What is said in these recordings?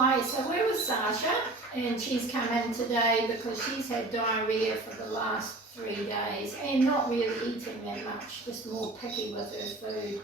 Hi, so we're with Sasha and she's come in today because she's had diarrhoea for the last 3 days and not really eating that much, just more picky with her food.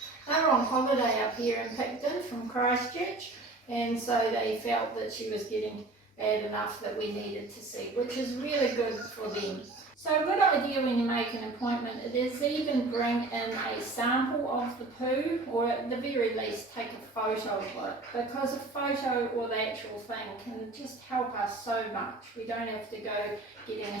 They were on holiday up here in Picton from Christchurch, and so they felt that she was getting bad enough that we needed to see, which is really good for them. So a good idea when you make an appointment it is even bring in a sample of the poo, or at the very least take a photo of it, because a photo or the actual thing can just help us so much. We don't have to go getting a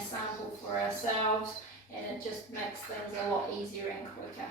sample for ourselves, and it just makes things a lot easier and quicker.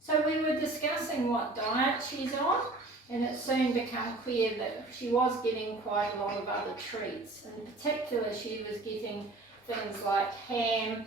So we were discussing what diet she's on, and it soon became clear that she was getting quite a lot of other treats. In particular, she was getting things like ham.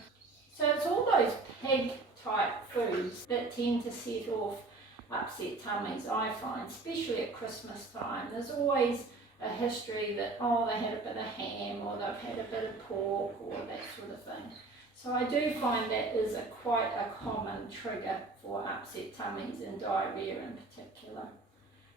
So it's all those pig type foods that tend to set off upset tummies, I find, especially at Christmas time. There's always a history that, oh, they had a bit of ham, or they've had a bit of pork, or that sort of thing. So I do find that is quite a common trigger for upset tummies and diarrhoea in particular.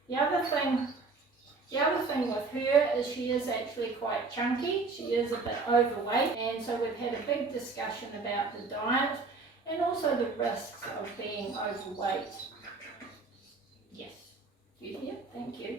The other thing with her is she is actually quite chunky. She is a bit overweight, and so we've had a big discussion about the diet and also the risks of being overweight. Yes, you hear? Thank you.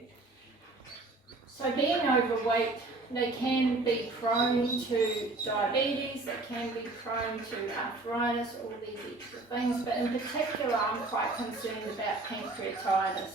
So being overweight, they can be prone to diabetes, they can be prone to arthritis, all these extra things, but in particular I'm quite concerned about pancreatitis,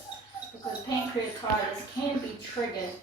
because pancreatitis can be triggered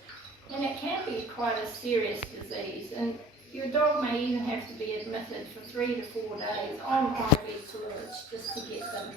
and it can be quite a serious disease, and your dog may even have to be admitted for 3 to 4 days on IV fluids just to get them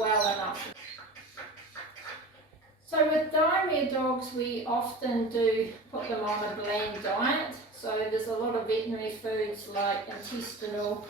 well enough. So with diarrhea dogs, we often do put them on a bland diet. So there's a lot of veterinary foods like intestinal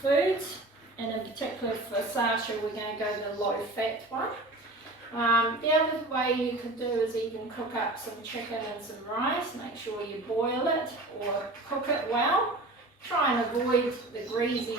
foods, and in particular for Sasha, we're going to go the low-fat one. The other way you could do is even cook up some chicken and some rice. Make sure you boil it or cook it well. Try and avoid the greasy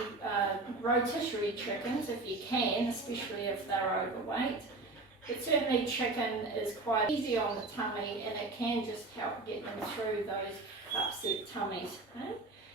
rotisserie chickens if you can, especially if they're overweight. But certainly chicken is quite easy on the tummy, and it can just help get them through those upset tummies. Okay?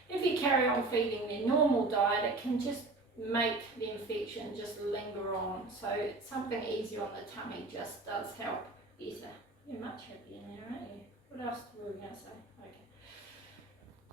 If you carry on feeding their normal diet, it can just make the infection just linger on. So something easy on the tummy just does help better. You're much happier now, aren't you? What else were we going to say? Okay.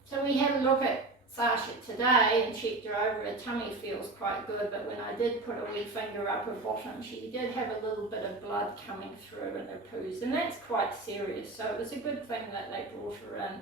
So we had a look at Sasha today and checked her over. Her tummy feels quite good, but when I did put a wee finger up her bottom, she did have a little bit of blood coming through in her poos, and that's quite serious. So it was a good thing that they brought her in.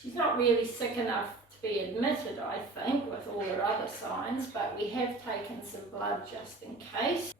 She's not really sick enough to be admitted, I think, with all her other signs, but we have taken some blood just in case.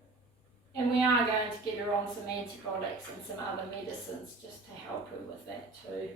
And we are going to get her on some antibiotics and some other medicines just to help her with that too.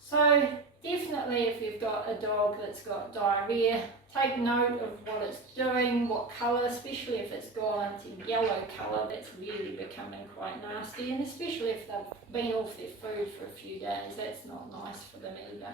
So definitely if you've got a dog that's got diarrhoea, take note of what it's doing, what colour, especially if it's gone into yellow colour, that's really becoming quite nasty, and especially if they've been off their food for a few days, that's not nice for them either.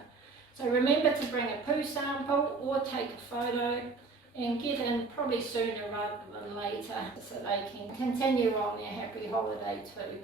So remember to bring a poo sample or take a photo and get in probably sooner rather than later so they can continue on their happy holiday too.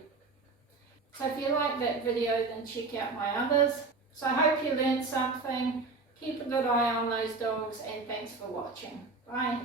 So if you like that video, then check out my others. So I hope you learned something. Keep a good eye on those dogs, and thanks for watching. Bye.